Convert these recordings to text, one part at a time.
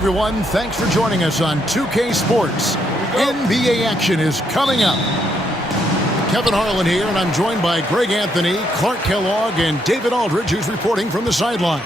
Everyone, thanks for joining us on 2K Sports. NBA action is coming up. Kevin Harlan here, and I'm joined by Greg Anthony, Clark Kellogg, and David Aldridge, who's reporting from the sidelines.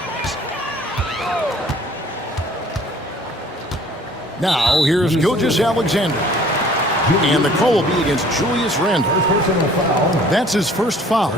Now, here's Gilgeous-Alexander. And the call will be against Julius Randle. That's his first foul.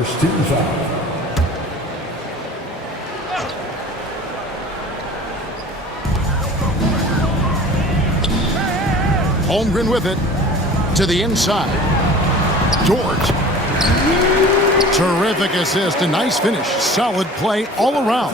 Holmgren with it to the inside. Dort. Terrific assist, a nice finish. Solid play all around.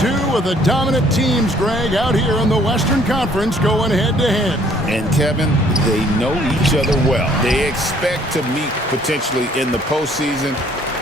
Two of the dominant teams, Greg, out here in the Western Conference going head-to-head. And, Kevin, they know each other well. They expect to meet potentially in the postseason,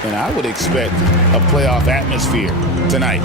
and I would expect a playoff atmosphere tonight.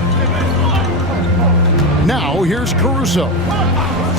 Now, here's Caruso.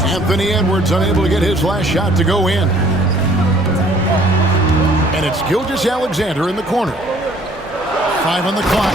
Anthony Edwards unable to get his last shot to go in. And it's Gilgeous-Alexander in the corner. 5 on the clock.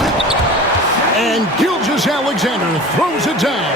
And Gilgeous-Alexander throws it down.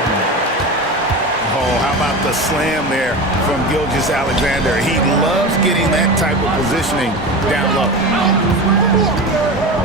Oh, how about the slam there from Gilgeous-Alexander? He loves getting that type of positioning down low.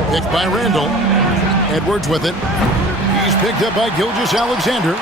Picked by Randle. Edwards with it. He's picked up by Gilgeous-Alexander.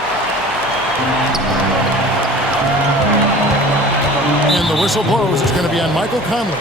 And the whistle blows. It's going to be on Michael Conley.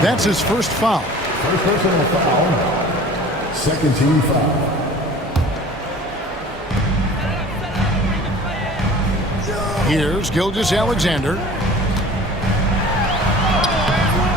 That's his first foul. First personal foul. Second team foul. Here's Gilgeous-Alexander.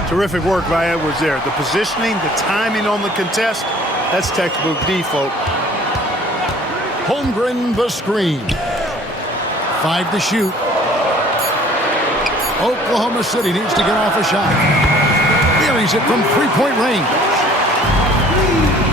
Terrific work by Edwards there. The positioning, the timing on the contest, that's textbook D, folk. Holmgren the screen. 5 to shoot. Oklahoma City needs to get off a shot. Buries it from three-point range.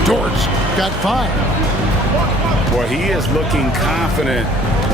Dort's got 5. Boy, he is looking confident.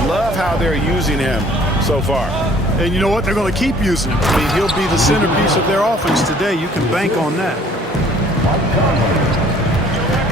Love how they're using him so far. And you know what? They're going to keep using him. I mean, he'll be the centerpiece of their offense today. You can bank on that.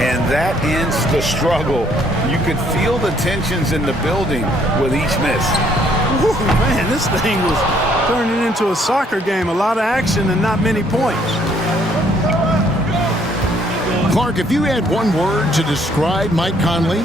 And that ends the struggle. You could feel the tensions in the building with each miss. Woo, man, this thing was turning into a soccer game. A lot of action and not many points. Clark, if you had one word to describe Mike Conley,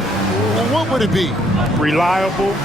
what would it be? Reliable,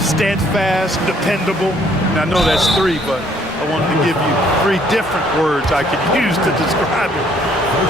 steadfast, dependable. And I know that's 3, but I wanted to give you 3 different words I could use to describe it.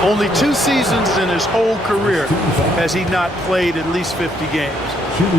Only 2 seasons in his whole career has he not played at least 50 games.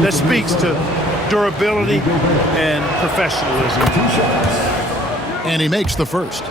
That speaks to durability and professionalism. And he makes the first.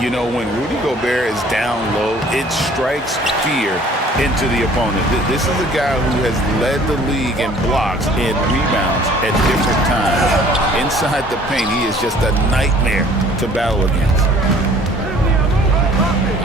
You know, when Rudy Gobert is down low, it strikes fear into the opponent. This is a guy who has led the league in blocks and rebounds at different times. Inside the paint, he is just a nightmare to battle against.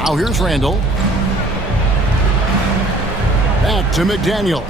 Now here's Randle. Back to McDaniel.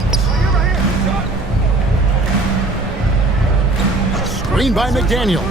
Screen by McDaniel.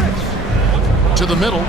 To the middle.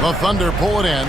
The Thunder pull it in.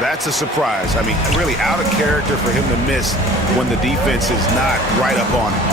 That's a surprise. I mean, really out of character for him to miss when the defense is not right up on him.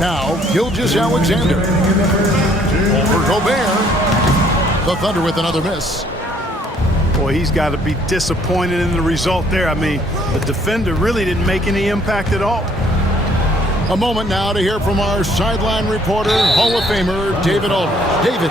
Now, Gilgeous-Alexander. Over Gobert. The Thunder with another miss. Boy, he's got to be disappointed in the result there. I mean, the defender really didn't make any impact at all. A moment now to hear from our sideline reporter, Hall of Famer David Aldridge. David.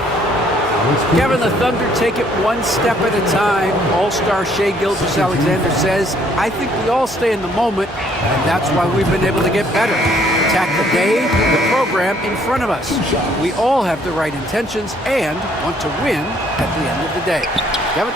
Kevin, the Thunder take it one step at a time. All-star Shai Gilgeous-Alexander says, I think we all stay in the moment, and that's why we've been able to get better. Attack the day, the program in front of us. We all have the right intentions and want to win at the end of the day. Kevin?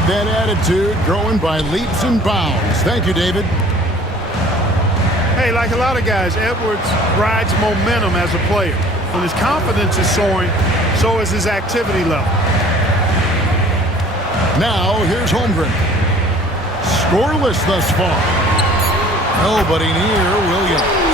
Of that attitude growing by leaps and bounds. Thank you, David. Hey, like a lot of guys, Edwards rides momentum as a player. When his confidence is soaring, so is his activity level. Now, here's Holmgren. Scoreless thus far. Nobody near Williams.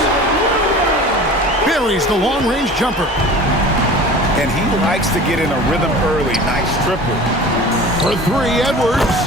Buries the long-range jumper. And he likes to get in a rhythm early. Nice triple. For 3, Edwards.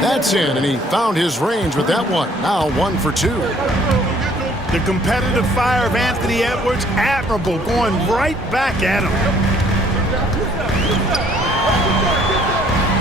That's in, and he found his range with that one. Now 1 for 2. The competitive fire of Anthony Edwards, admirable, going right back at him.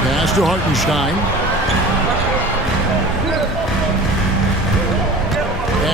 Pass to Hartenstein.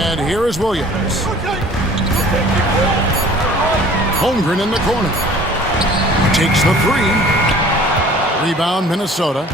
And here is Williams. Holmgren in the corner. Takes the 3. Rebound, Minnesota.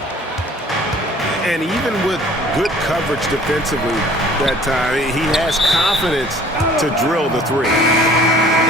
And even with good coverage defensively that time, he has confidence to drill the 3.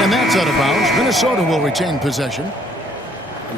And that's out of bounds. Minnesota will retain possession.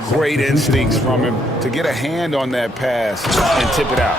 Great instincts from him to get a hand on that pass and tip it out.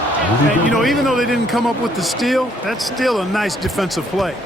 And, you know, even though they didn't come up with the steal, that's still a nice defensive play.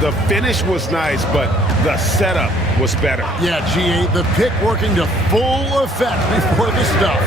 The finish was nice, but the setup was better. Yeah, G8, the pick working to full effect before the stuff.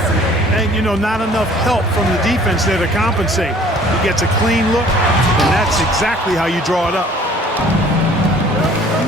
And, you know, not enough help from the defense there to compensate. He gets a clean look, and that's exactly how you draw it up.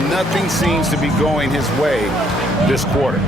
Nothing seems to be going his way this quarter.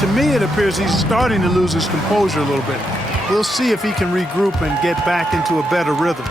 To me, it appears he's starting to lose his composure a little bit. We'll see if he can regroup and get back into a better rhythm.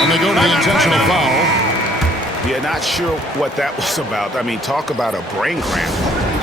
And they go to the intentional foul. Yeah, not sure what that was about. I mean, talk about a brain cramp.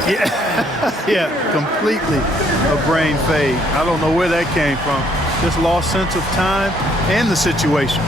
Yeah, completely a brain fade. I don't know where that came from. Just lost sense of time and the situation.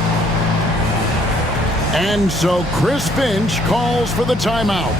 And so Chris Finch calls for the timeout.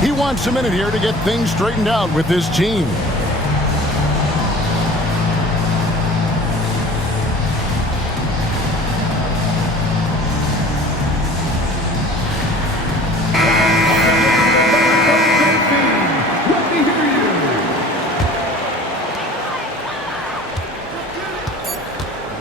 He wants a minute here to get things straightened out with his team.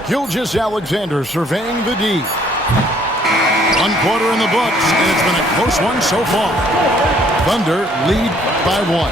Gilgeous-Alexander surveying the D. 1 quarter in the books, and it's been a close one so far. Thunder lead by 1.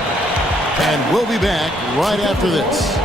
And we'll be back right after this.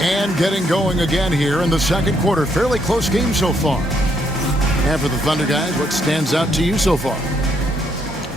9. And getting going again here in the second quarter. Fairly close game so far. And for the Thunder guys, what stands out to you so far?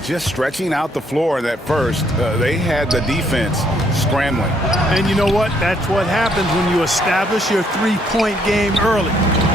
Just stretching out the floor in that first. They had the defense scrambling. And you know what? That's what happens when you establish your three-point game early.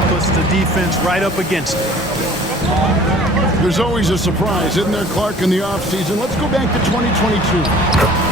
Puts the defense right up against it. There's always a surprise, isn't there, Clark, in the offseason? Let's go back to 2022.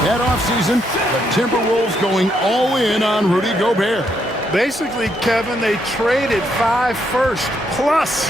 That offseason, the Timberwolves going all in on Rudy Gobert. Basically, Kevin, they traded 5 firsts plus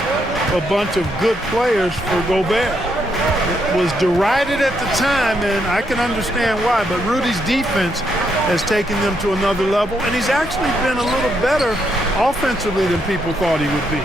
a bunch of good players for Gobert. It was derided at the time, and I can understand why, but Rudy's defense has taken them to another level, and he's actually been a little better offensively than people thought he would be.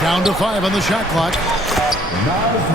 Down to 5 on the shot clock.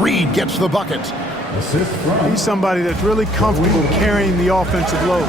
Reed gets the bucket. He's somebody that's really comfortable carrying the offensive load.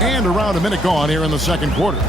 And around a minute gone here in the second quarter.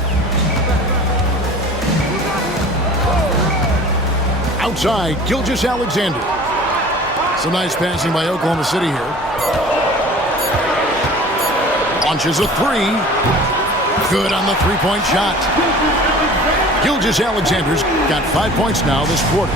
Outside, Gilgeous-Alexander. Some nice passing by Oklahoma City here. Launches a 3. Good on the three-point shot. Gilgeous-Alexander's got 5 points now this quarter.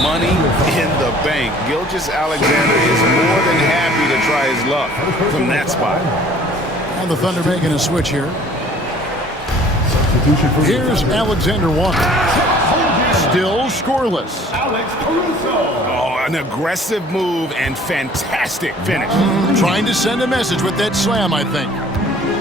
Money in the bank. Gilgeous-Alexander is more than happy to try his luck from that spot. And the Thunder making a switch here. Here's Alexander one. Still scoreless. Oh, an aggressive move and fantastic finish. Trying to send a message with that slam, I think.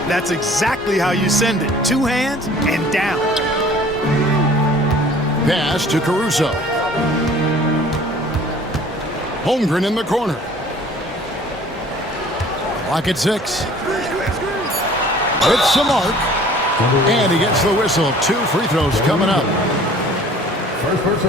That's exactly how you send it. 2 hands and down. Pass to Caruso. Holmgren in the corner. Clock at 6. It's the mark. And he gets the whistle. 2 free throws coming up.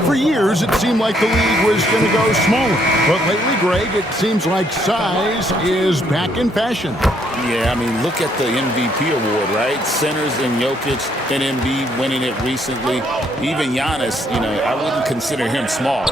For years, it seemed like the league was going to go smaller. But lately, Greg, it seems like size is back in fashion. Yeah, I mean, look at the MVP award, right? Centers and Jokic and Embiid winning it recently. Even Giannis, you know, I wouldn't consider him small.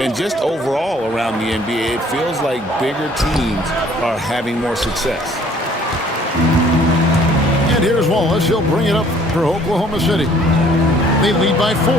And just overall around the NBA, it feels like bigger teams are having more success. And here's Wallace. He'll bring it up for Oklahoma City. They lead by 4.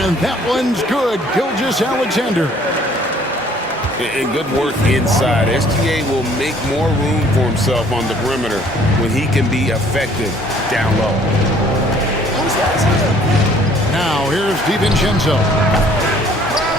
And that one's good. Gilgeous-Alexander. And good work inside. SGA will make more room for himself on the perimeter when he can be effective down low. Now here's DiVincenzo.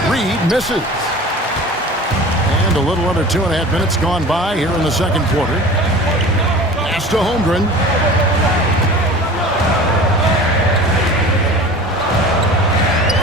Reed misses. And a little under 2.5 minutes gone by here in the second quarter. Pass to Holmgren.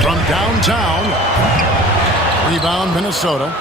From downtown. Rebound Minnesota.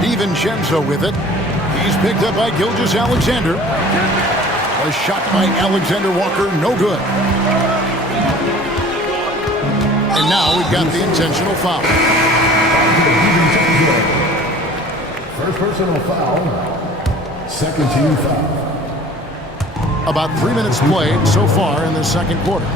DiVincenzo with it. He's picked up by Gilgeous-Alexander. A shot by Alexander Walker, no good. And now we've got the intentional foul. First personal foul. Second team foul. About 3 minutes played so far in the second quarter.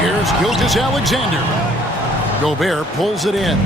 Here's Gilgeous-Alexander. Gobert pulls it in.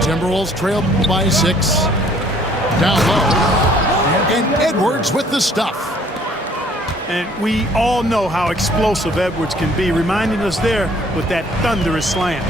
Timberwolves trail by 6. Down low. And Edwards with the stuff. And we all know how explosive Edwards can be, reminding us there with that thunderous slam.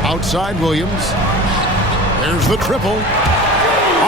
Outside Williams. There's the triple.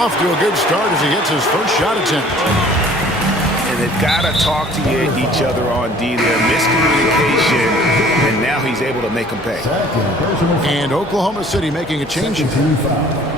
Off to a good start as he hits his first shot attempt. And they've got to talk to each other on D there. Miscommunication, and now he's able to make them pay. And Oklahoma City making a change. Second team foul.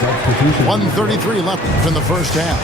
Substitution. 1:33 left in the first half.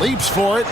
Leaps for it.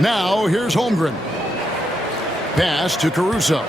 Now here's Holmgren. Pass to Caruso.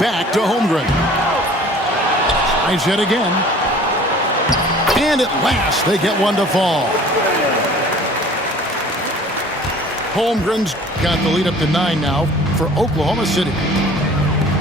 Back to Holmgren. Tries it again. And at last they get one to fall. Holmgren's got the lead up to 9 now for Oklahoma City.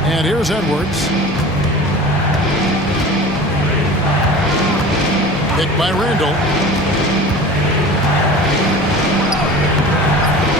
And here's Edwards. Hit by Randall.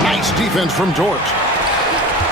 Nice defense from George.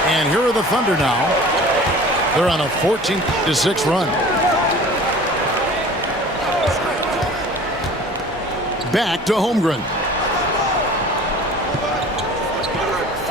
And here are the Thunder now. They're on a 14-6 run. Back to Holmgren.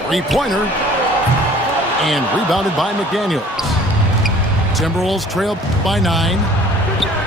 Three-pointer. And rebounded by McDaniels. Timberwolves trail by 9.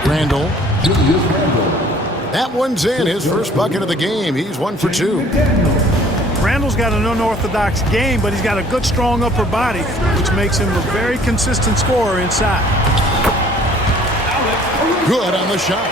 Randall. That one's in. His first bucket of the game. He's 1 for 2. Randall's got an unorthodox game, but he's got a good, strong upper body, which makes him a very consistent scorer inside. Good on the shot.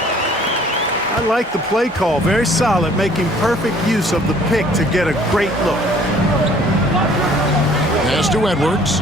I like the play call. Very solid, making perfect use of the pick to get a great look. Pass to Edwards.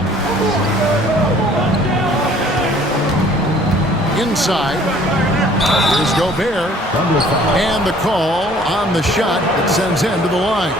Inside. Here's Gobert. And the call on the shot that sends him to the line.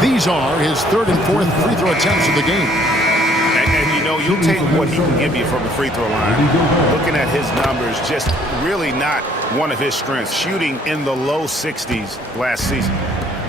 These are his 3rd and 4th free throw attempts of the game. And you know, you'll take what he can give you from the free throw line. Looking at his numbers, just really not one of his strengths. Shooting in the low 60s last season.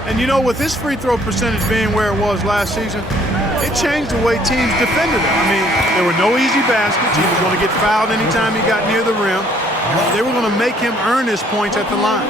And you know, with his free throw percentage being where it was last season, it changed the way teams defended him. I mean, there were no easy baskets. He was going to get fouled anytime he got near the rim. They were going to make him earn his points at the line.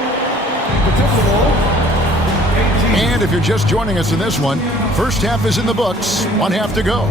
And if you're just joining us in this one, first half is in the books. 1 half to go.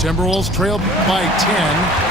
Timberwolves trail by 10.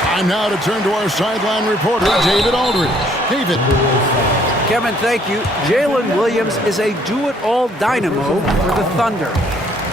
Time now to turn to our sideline reporter, David Aldridge. David. Kevin, thank you. Jalen Williams is a do-it-all dynamo for the Thunder.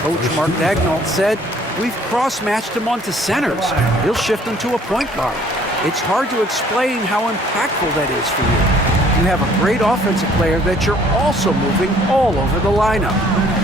Coach Mark Daigneault said, "We've cross-matched him onto centers. He'll shift him to a point guard. It's hard to explain how impactful that is for you. You have a great offensive player that you're also moving all over the lineup."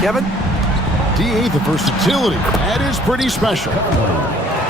Kevin? D.A. the versatility. That is pretty special.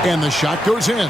And the shot goes in.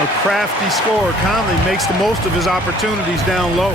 A crafty scorer. Conley makes the most of his opportunities down low.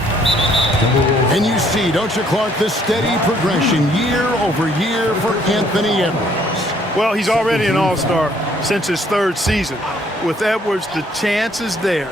And you see, don't you, Clark, the steady progression year over year for Anthony Edwards. Well, he's already an all-star since his 3rd season. With Edwards, the chance is there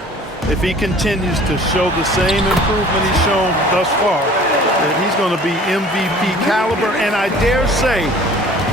if he continues to show the same improvement he's shown thus far, that he's going to be MVP caliber, and I dare say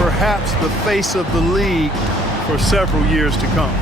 perhaps the face of the league for several years to come.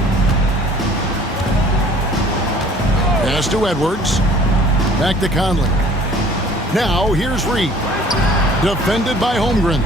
Pass to Edwards. Back to Conley. Now here's Reed. Defended by Holmgren.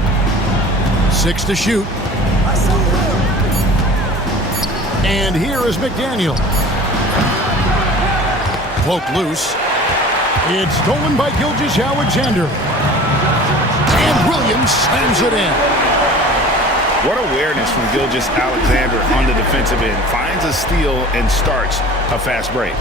6 to shoot. And here is McDaniel. Poke loose. It's stolen by Gilgeous-Alexander. And Williams slams it in. What awareness from Gilgeous-Alexander on the defensive end. Finds a steal and starts a fast break.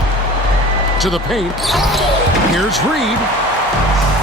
To the paint. Here's Reed.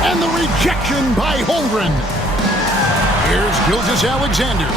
And the rejection by Holmgren. Here's Gilgeous-Alexander.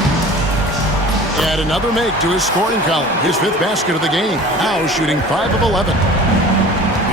Add another make to his scoring column. His 5th basket of the game. Now shooting 5 of 11.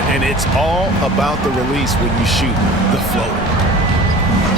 And it's all about the release when you shoot the floater.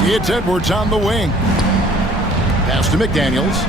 It's Edwards on the wing. Pass to McDaniels.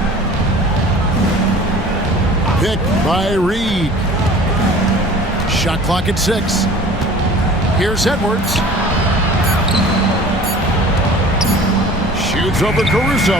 Picked by Reed. Shot clock at 6. Here's Edwards. Shoots over Caruso.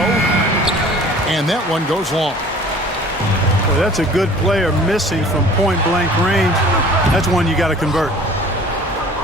And that one goes long. Well, that's a good player missing from point-blank range. That's one you got to convert.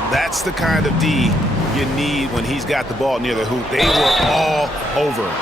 That's the kind of D you need when he's got the ball near the hoop. They were all over him.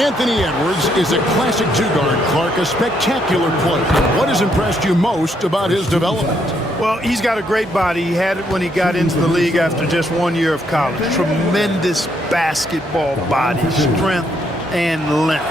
Anthony Edwards is a classic two-guard, Clark, a spectacular player. What has impressed you most about his development? Well, he's got a great body. He had it when he got into the league after just 1 year of college. Tremendous basketball body, strength and length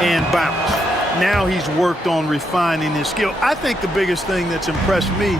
and bounce. Now he's worked on refining his skill. I think the biggest thing that's impressed me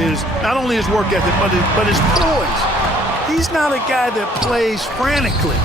is not only his work ethic, but his poise. He's not a guy that plays frantically.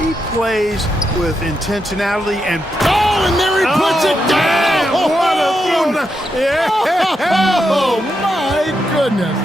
He plays with intentionality and... Oh, and there he puts it down! Man, what a throw! Yeah. Oh, my goodness.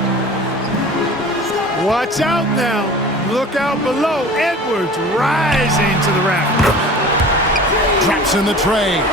Watch out now. Look out below. Edwards rising to the rafters. Traps in the tray.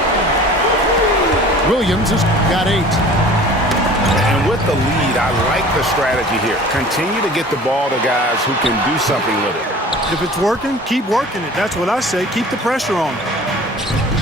Williams has got 8. And with the lead, I like the strategy here. Continue to get the ball to guys who can do something with it. If it's working, keep working it. That's what I say. Keep the pressure on.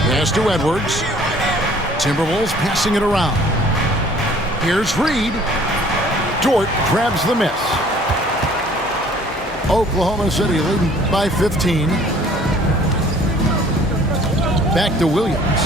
Pass to Edwards. Timberwolves passing it around. Here's Reed. Dort grabs the miss. Oklahoma City leading by 15. Back to Williams.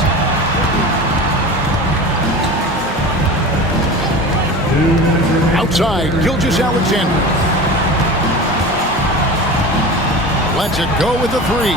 Outside, Gilgeous-Alexander. Lets it go with the 3.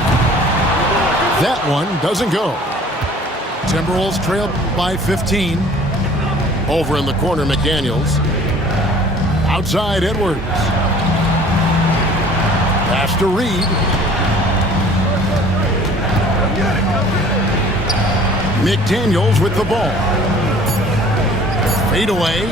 That one doesn't go. Timberwolves trail by 15. Over in the corner, McDaniels. Outside, Edwards. Pass to Reed. McDaniels with the ball. Fade away.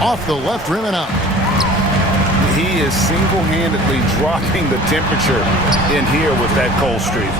Off the left rim and out. He is single-handedly dropping the temperature in here with that cold streak.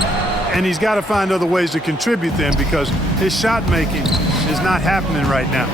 And he's got to find other ways to contribute then, because his shot making is not happening right now.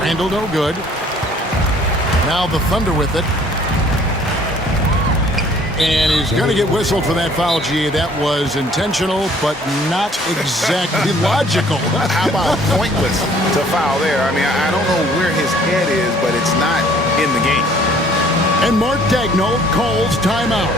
Randall no good. Now the Thunder with it. And he's going to get whistled for that foul, G. That was intentional, but not exactly logical. How about pointless to foul there? I mean, I don't know where his head is, but it's not in the game. And Mark Daigneault calls timeout.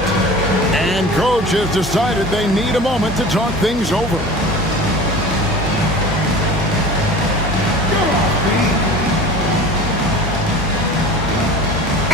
And coach has decided they need a moment to talk things over.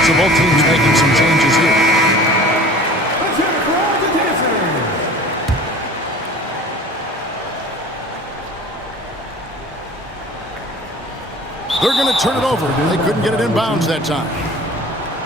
So both teams making some changes here. They're going to turn it over. They couldn't get it in bounds that time.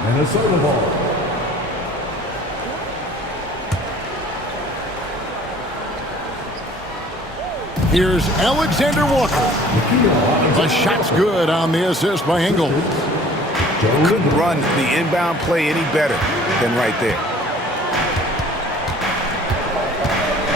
Minnesota ball. Here's Alexander Walker. The shot's good on the assist by Engel. Couldn't run the inbound play any better than right there.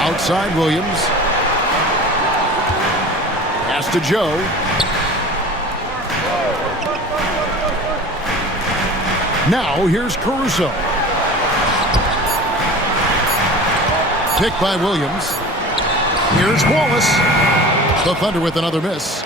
Outside Williams. Pass to Joe. Now here's Caruso. Picked by Williams. Here's Wallace. The Thunder with another miss.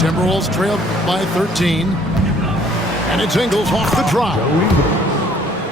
Timberwolves trailed by 13. And it's Ingles off the drop.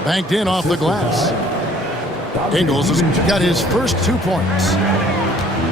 Banked in off the glass. Ingles has got his first 2 points.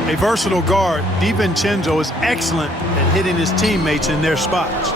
A versatile guard, DiVincenzo is excellent at hitting his teammates in their spots.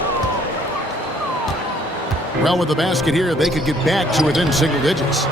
Well, with the basket here, they could get back to within single digits.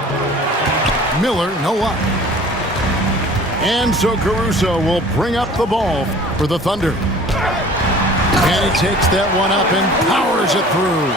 Miller, no luck. And so Caruso will bring up the ball for the Thunder. And he takes that one up and powers it through.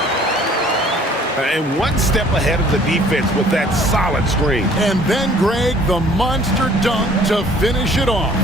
And one step ahead of the defense with that solid screen. And then, Greg, the monster dunk to finish it off.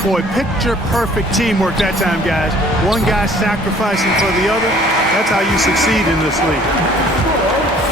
Boy, picture-perfect teamwork that time, guys. One guy sacrificing for the other. That's how you succeed in this league.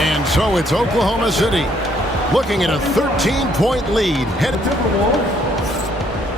And so it's Oklahoma City looking at a 13-point lead. Headed to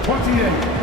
28.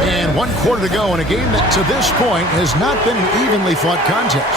And 1 quarter to go in a game that to this point has not been an evenly fought contest.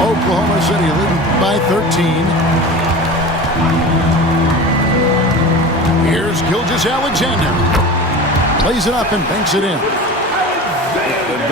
Oklahoma City leading by 13. Here's Gilgeous-Alexander. Lays it up and banks it in.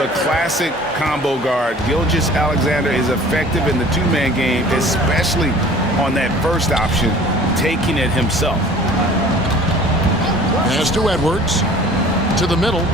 The classic combo guard. Gilgeous-Alexander is effective in the two-man game, especially on that first option, taking it himself. Pass to Edwards. To the middle.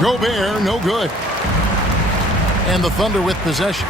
Gobert, no good. And the Thunder with possession.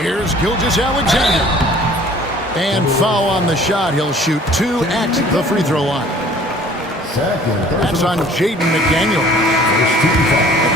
Here's Gilgeous-Alexander. And foul on the shot. He'll shoot 2 at the free throw line. That's on Jaden McDaniel.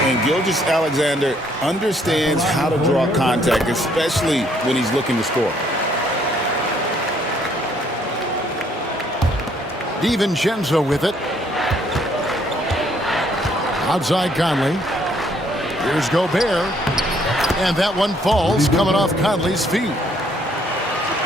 And Gilgeous-Alexander understands how to draw contact, especially when he's looking to score. DiVincenzo with it. Outside Conley. Here's Gobert. And that one falls, coming off Conley's feet.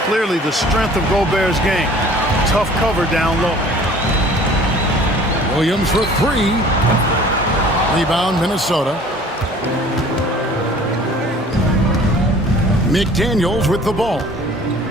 Clearly the strength of Gobert's game. Tough cover down low. Williams for 3. Rebound, Minnesota. McDaniels with the ball.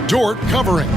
Dort covering.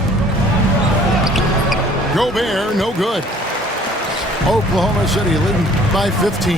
Gobert, no good. Oklahoma City leading by 15.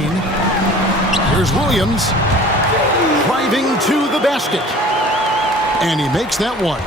Here's Williams. Driving to the basket. And he makes that one.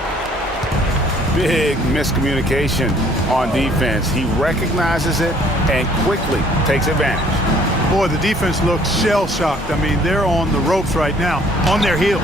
Big miscommunication on defense. He recognizes it and quickly takes advantage. Boy, the defense looks shell-shocked. I mean, they're on the ropes right now, on their heels.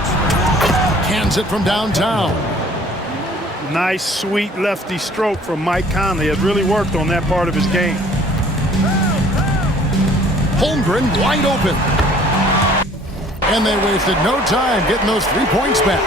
Cans it from downtown. Nice, sweet lefty stroke from Mike Conley. Has really worked on that part of his game. Holmgren wide open. And they wasted no time getting those 3 points back.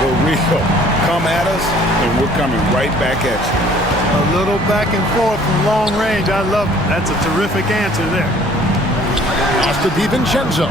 The real come at us, and we're coming right back at you. A little back and forth from long range. I love it. That's a terrific answer there. Pass to DiVincenzo.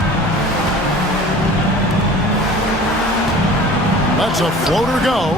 Lets a floater go.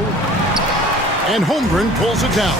And Holmgren pulls it down.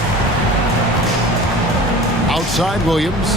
Outside Williams.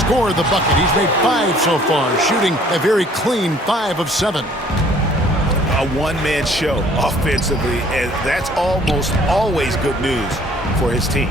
Scored the bucket. He's made 5 so far, shooting a very clean 5 of 7. A one-man show offensively, and that's almost always good news for his team.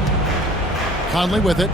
Conley with it.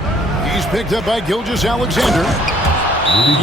He's picked up by Gilgeous-Alexander.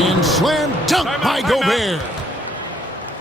And slam dunk by Gobert.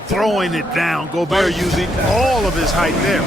Throwing it down. Gobert using all of his height there.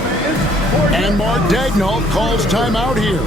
And Mark Daigneault calls timeout here.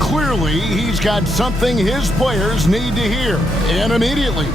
Clearly, he's got something his players need to hear, and immediately.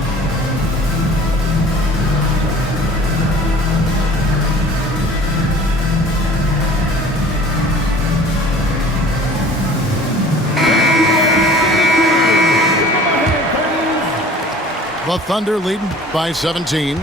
The Thunder leading by 17.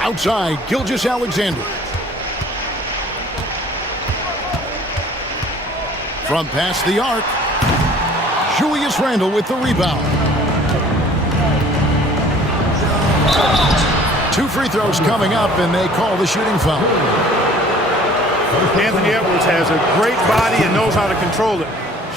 Outside, Gilgeous-Alexander. From past the arc, Julius Randle with the rebound. 2 free throws coming up, and they call the shooting foul. Anthony Edwards has a great body and knows how to control it.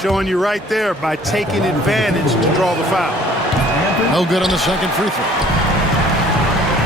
Showing you right there by taking advantage to draw the foul. No good on the second free throw.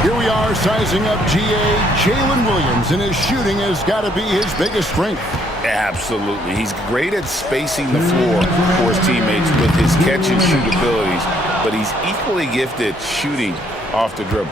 Here we are sizing up Jalen Williams, and his shooting has got to be his biggest strength. Absolutely. He's great at spacing the floor for his teammates with his catch and shoot abilities, but he's equally gifted shooting off the dribble.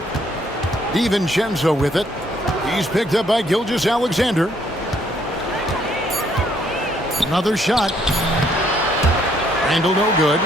DiVincenzo with it. He's picked up by Gilgeous-Alexander. Another shot. Randall no good.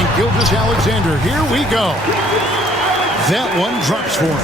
And Gilgeous-Alexander, here we go. That one drops for him.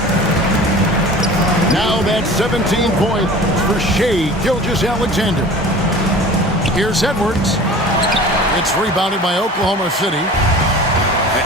Now that's 17 points for Shai Gilgeous-Alexander. Here's Edwards. It's rebounded by Oklahoma City.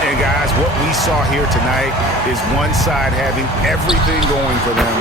And guys, what we saw here tonight is one side having everything going for them.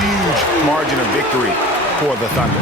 Huge margin of victory for the Thunder.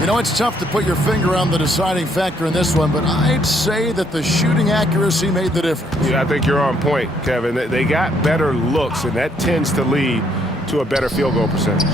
You know, it's tough to put your finger on the deciding factor in this one, but I'd say that the shooting accuracy made the difference. Yeah, I think you're on point, Kevin. They got better looks, and that tends to lead to a better field goal percentage.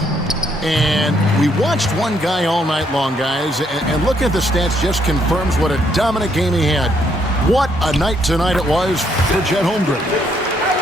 And we watched one guy all night long, guys, and looking at the stats just confirms what a dominant game he had. What a night tonight it was for Chet Holmgren.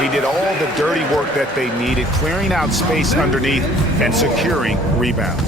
He did all the dirty work that they needed, clearing out space underneath and securing rebounds.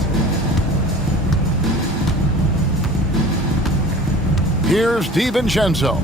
Here's DiVincenzo.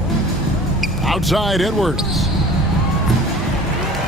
Outside Edwards.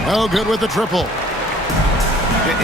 No good with the triple.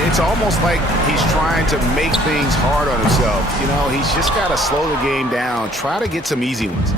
It's almost like he's trying to make things hard on himself. You know, he's just got to slow the game down, try to get some easy ones.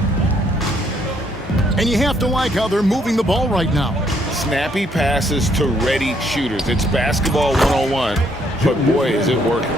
And you have to like how they're moving the ball right now. Snappy passes to ready shooters. It's basketball 101, but boy, is it working.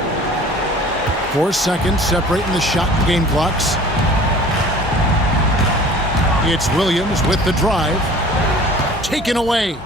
4 seconds separating the shot and game clocks. It's Williams with the drive. Taken away.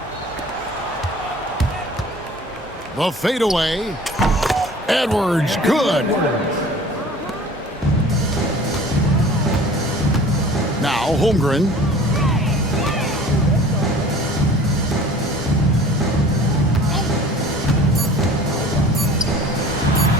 The fadeaway. Edwards, good. Now Holmgren.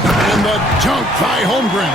And the dunk by Holmgren.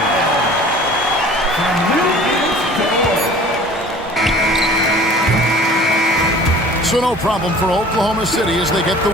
So no problem for Oklahoma City as they get the